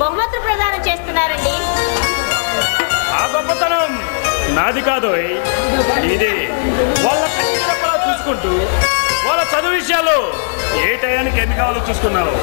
బహుమతులు ప్రదానం చేస్తున్నారండి. ఆ గొప్పతనం నాది కాదు, ఇది వాళ్ళ కష్టపడా చూసుకుంటూ వాళ్ళ చదువు విషయాలు ఏ టయానికి ఎన్ని కావాలో చూసుకున్నావు.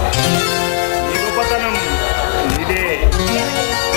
ఈ గొప్పతనం ఇదే.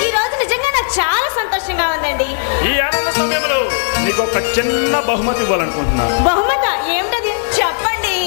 ఈ రోజు నిజంగా నాకు చాలా సంతోషంగా ఉందండి. ఈ ఆనంద సమయంలో నీకు ఒక చిన్న బహుమతి ఇవ్వాలనుకుంటున్నా. బహుమతి ఏమిటది చెప్పండి.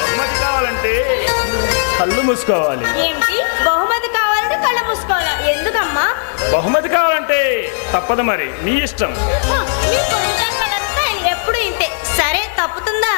బహుమతి కావాలంటే కళ్ళు మూసుకోవాలి. ఏంటి బహుమతి కావాలంటే కళ్ళు మూసుకోవాలా? ఎందుకమ్మా? బహుమతి కావాలంటే తప్పదు, మరి నీ ఇష్టం. మీ పొందాలంతా ఎప్పుడు ఇంతే. సరే తప్పుతుందా?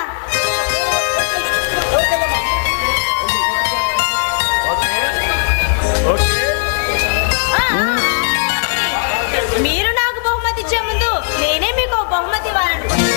మీరు నాకు బహుమతి ఇచ్చే ముందు నేనే మీకు బహుమతి ఇవ్వాలనుకున్నా.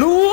నువ్వు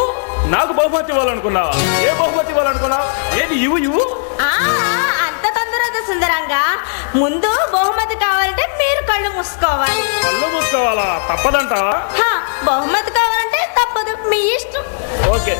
నాకు బహుమతి ఇవ్వాలనుకున్నావా? ఏ బహుమతి ఇవ్వాలనుకున్నావు? ఏది ఇవ్వు. అంత తొందరగా సుందరంగా ముందు బహుమతి కావాలంటే మీరు కళ్ళు మూసుకోవాలి. కళ్ళు మూసుకోవాలా? తప్పదంటావా? బహుమతి కావాలంటే తప్పదు, మీ ఇష్టం. ఓకే.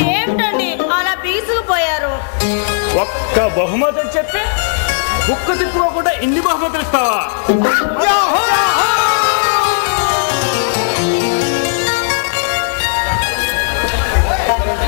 ఏమిటండి అలా బీసుకుపోయారు? ఒక్క బహుమతి అని చెప్పి బుక్క తిప్పుకోకుండా ఇన్ని బహుమతులు ఇస్తావా?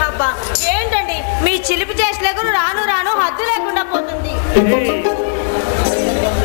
అబ్బా ఏంటండి మీ చిలిపి చేసలేకు రాను రాను హద్దు లేకుండా పోతుంది.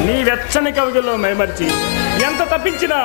నీ వెచ్చని కవితల్లో మైమర్చి ఎంత తప్పించినా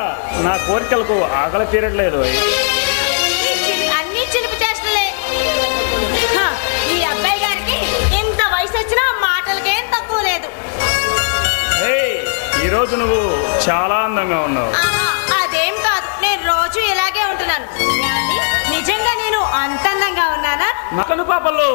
నా కోరికలకు ఆకలి తీరట్లేదు. అన్ని చిలిపి చేసలే. ఈ అబ్బాయి గారికి ఇంత వయసు వచ్చినా మాటలకేం తక్కువ లేదు. ఈరోజు నువ్వు చాలా అందంగా ఉన్నావు. అదేం కాదు, నేను రోజు ఇలాగే ఉంటున్నాను. నిజంగా నేను అంత అందంగా ఉన్నానా? నకను పాపల్లో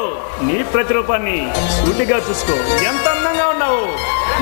నీ ప్రతిరూపాన్ని సూటిగా చూసుకో. ఎంత అందంగా ఉన్నావు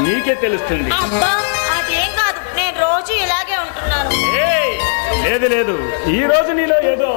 నీకే తెలుస్తుంది. అబ్బా అదేం కాదు, నేను రోజు ఇలాగే ఉంటున్నాను. లేదు, ఈ రోజు నీలో ఏదో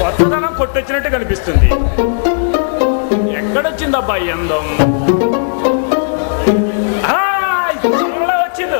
కొత్తదనం కొట్టొచ్చినట్టు కనిపిస్తుంది. ఎక్కడొచ్చింది అబ్బాయి అందం? వచ్చింది.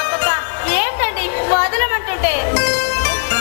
అబ్బా ఏంటండి వదలమంటుంటే?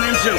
నిమిషం,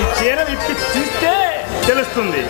ఈ చీర విప్పి చూస్తే తెలుస్తుంది.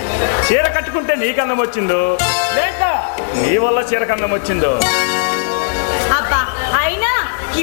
చీర కట్టుకుంటే నీకు అందం వచ్చిందో లేక నీ వల్ల చీరకు అందం వచ్చిందో. అబ్బా అయినా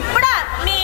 ఇప్పుడా మీ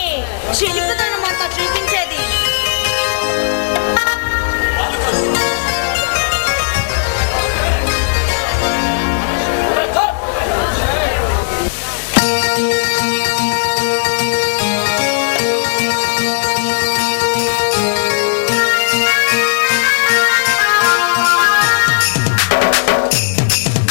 చిలుపుదనం అంతా చూపించేది?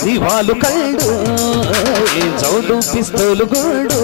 శివాలు కళ్ళు చౌడు పిస్తోలు గోడు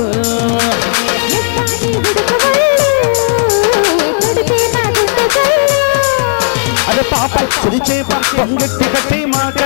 అదే పాప చిరిచే పొంగెట్టి కట్టి మాట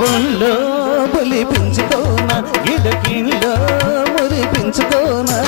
బొల్లో బలి పెంచుకోనా గిడకిలో మురి పెంచుకోనా.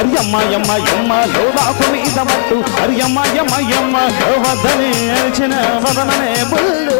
అరియమ్మ లోబాకు మీద మట్టు అరియమ్మ వద్దని అరిచిన వదననే బుల్లు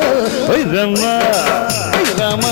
ఓయ్ రమ్మ ఓయ్ రమ్మ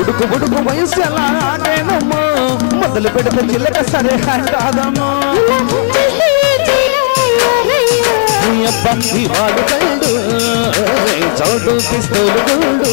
ఉడుకు ఉడుకు వయసు ఎలా ఆగేనమ్మో మొదలు పెడితే చిల్లక సరే కాదమ్మో అబ్బంది వాడు కళ్ళు చౌడు పిస్తోలు గుండు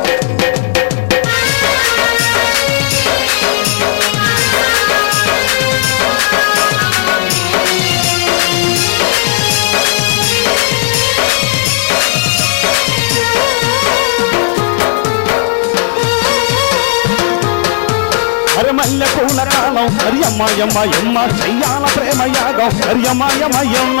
మల్లె పూల కాలం హరి అమ్మాయమ్మ ఎమ్మ చెయ్యాల ప్రేమ యాగం హరి అమ్మాయమ్మ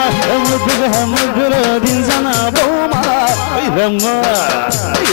ముగ్గురు దించన బొమ్మ రమ్మ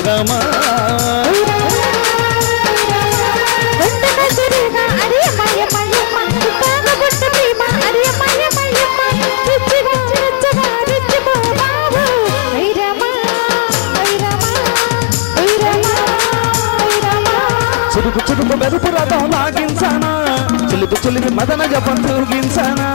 రమ్మ చురుకు చురుకు మెరుపు రథం లాగించానా చిలుకు చిలుకు మదన జపం తూగించానా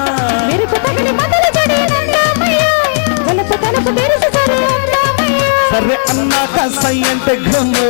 సరే అన్నాక సై అంటే గమ్ము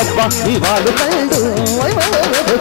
అబ్బా ఇవాళ కళ్ళు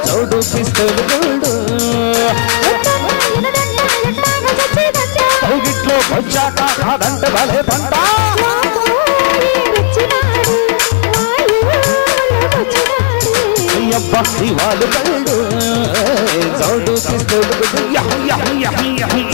చౌడు పిస్తోలు గోల్డు గిట్లో వచ్చాక కాదంటే భలే పంట అబ్బా ఇవాళ కళ్ళు చౌడు పిస్తోలు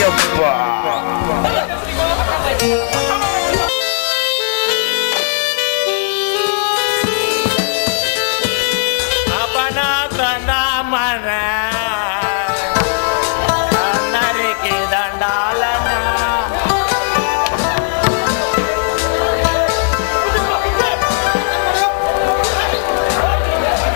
అబ్బా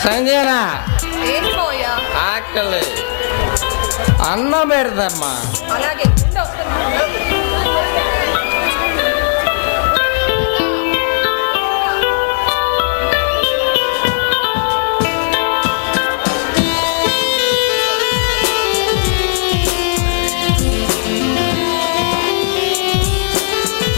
సంజనా ఆకలి అన్నం పెడదమ్మా అలాగే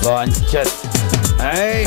Bancet, hey,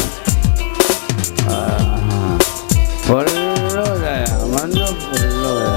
perlu dah, mana perlu dah.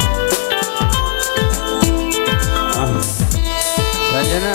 Sanjana,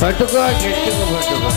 patuka, kettuka patuka.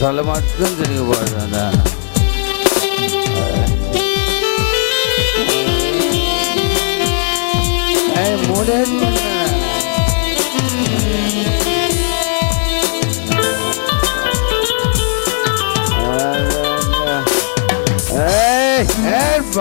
తల మాత్రం తిరిగిపోతుందా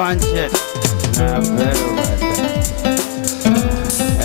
పాంచెట్ నా పేరు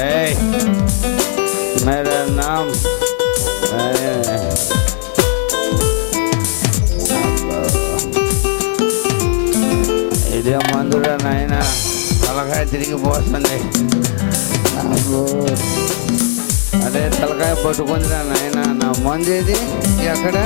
ఏయ్ మేరా నామ్ ఇదే మందురా నాయన తలకాయ తిరిగిపోతుంది అబ్బో. అదే తలకాయ పట్టుకుందిరా నాయన నా మందు ఏది ఎక్కడ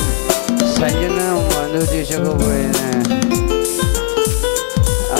సంజన మందు తీసుకుపోయినా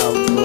అబ్బో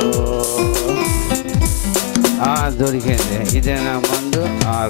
దొరికింది ఇదే నా మందు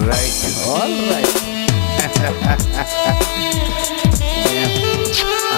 రైట్ ఆల్ రైట్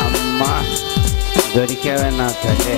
అమ్మా దొరికావే నా తల్లి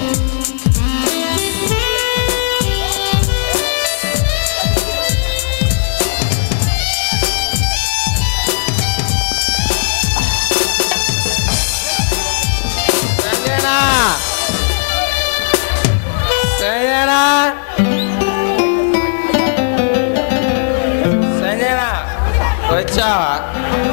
వచ్చావా?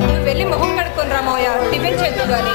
నువ్వు వెళ్ళి మొహం కడుక్కొని రా మావయ్య, టిఫిన్ చేద్దు గాని.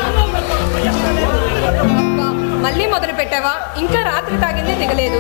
అబ్బా, మళ్ళీ మొదలు పెట్టావా? ఇంకా రాత్రి తాగింది దిగలేదు.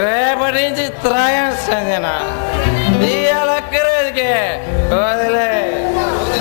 రేపటి నుంచి త్రాయం సంజన వదిలే.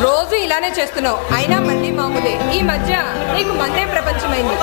రోజు ఇలానే చేస్తున్నావు, అయినా మళ్ళీ మామూలే. ఈ మధ్య నీకు మందే ప్రపంచమైంది.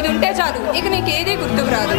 ఇది ఉంటే చాలు, ఇక నీకేదీ గుర్తుకు రాదు.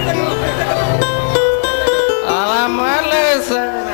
అలా మాట్లాడు సంజన,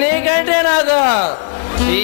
నీకంటే నాకు ఈ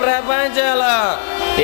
ప్రపంచంలో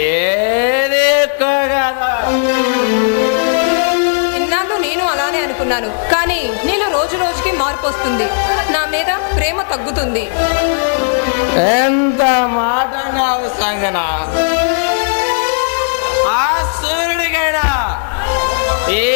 ఏది ఎక్కువ కాదు. ఇన్నాళ్ళు నేను అలానే అనుకున్నాను, కానీ నేను రోజు రోజుకి మార్పు వస్తుంది. నా మీద ప్రేమ తగ్గుతుంది. ఎంత మాట నావు సంగన, ఆ సూర్యుడికైనా ఈ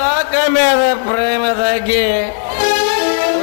లోకం మీద ప్రేమ తగ్గి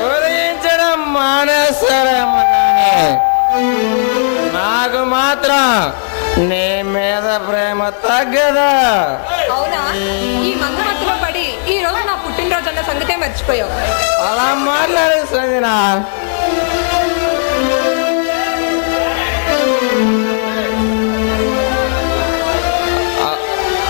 ఉదయించడం మానేస్తారేమో కానీ నాకు మాత్రం నీ మీద ప్రేమ తగ్గదా? అవునా? ఈ మంగమత్తులో పడి ఈ రోజు నా పుట్టినరోజు అన్న సంగతే మర్చిపోయావు. అలా మాట్లాడు సంజన.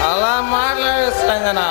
అలా మాట్లాడు సంజన.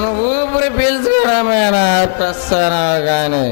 నువ్వు ఊపిరి పీల్చుకోవడమేనా ప్రస్తానా కానీ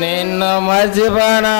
నిన్ను మర్చిపోనా?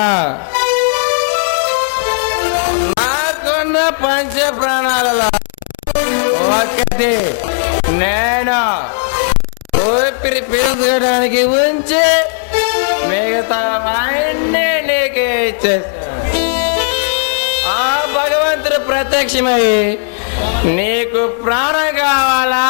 నాకున్న పంచ ప్రాణాలలో ఒకటి నేను ఊపిరి పీల్చుకోవడానికి ఉంచి మిగతా అన్నీ నీకే ఇచ్చేసాను. ఆ భగవంతుడు ప్రత్యక్షమై నీకు ప్రాణం కావాలా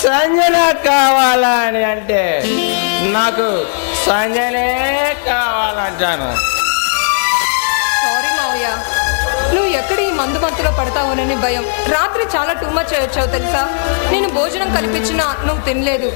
సంజన కావాలా అని అంటే నాకు సంజనే కావాలంటాను. సారీ మావయ్య, నువ్వు ఎక్కడ ఈ మందు మత్తులో పడతావునని భయం. రాత్రి చాలా టూ మచ్ వచ్చావు తెలుసా. నేను భోజనం కల్పించినా నువ్వు తినలేదు.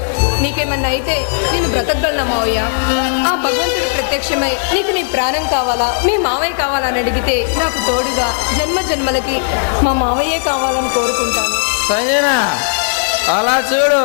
నీకేమన్నా అయితే నేను బ్రతకగలనా మావయ్య? ఆ భగవంతుడు ప్రత్యక్షమై నీకు నీ ప్రాణం కావాలా మీ మావయ్య కావాలని అడిగితే నాకు తోడుగా జన్మ జన్మలకి మా మావయ్యే కావాలని కోరుకుంటాను. సంజన అలా చూడు,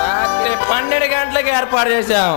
రాత్రి 12 గంటలకు ఏర్పాటు చేశాం.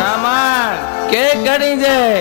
కమాన్ కేక్ కటింగ్ చేయి.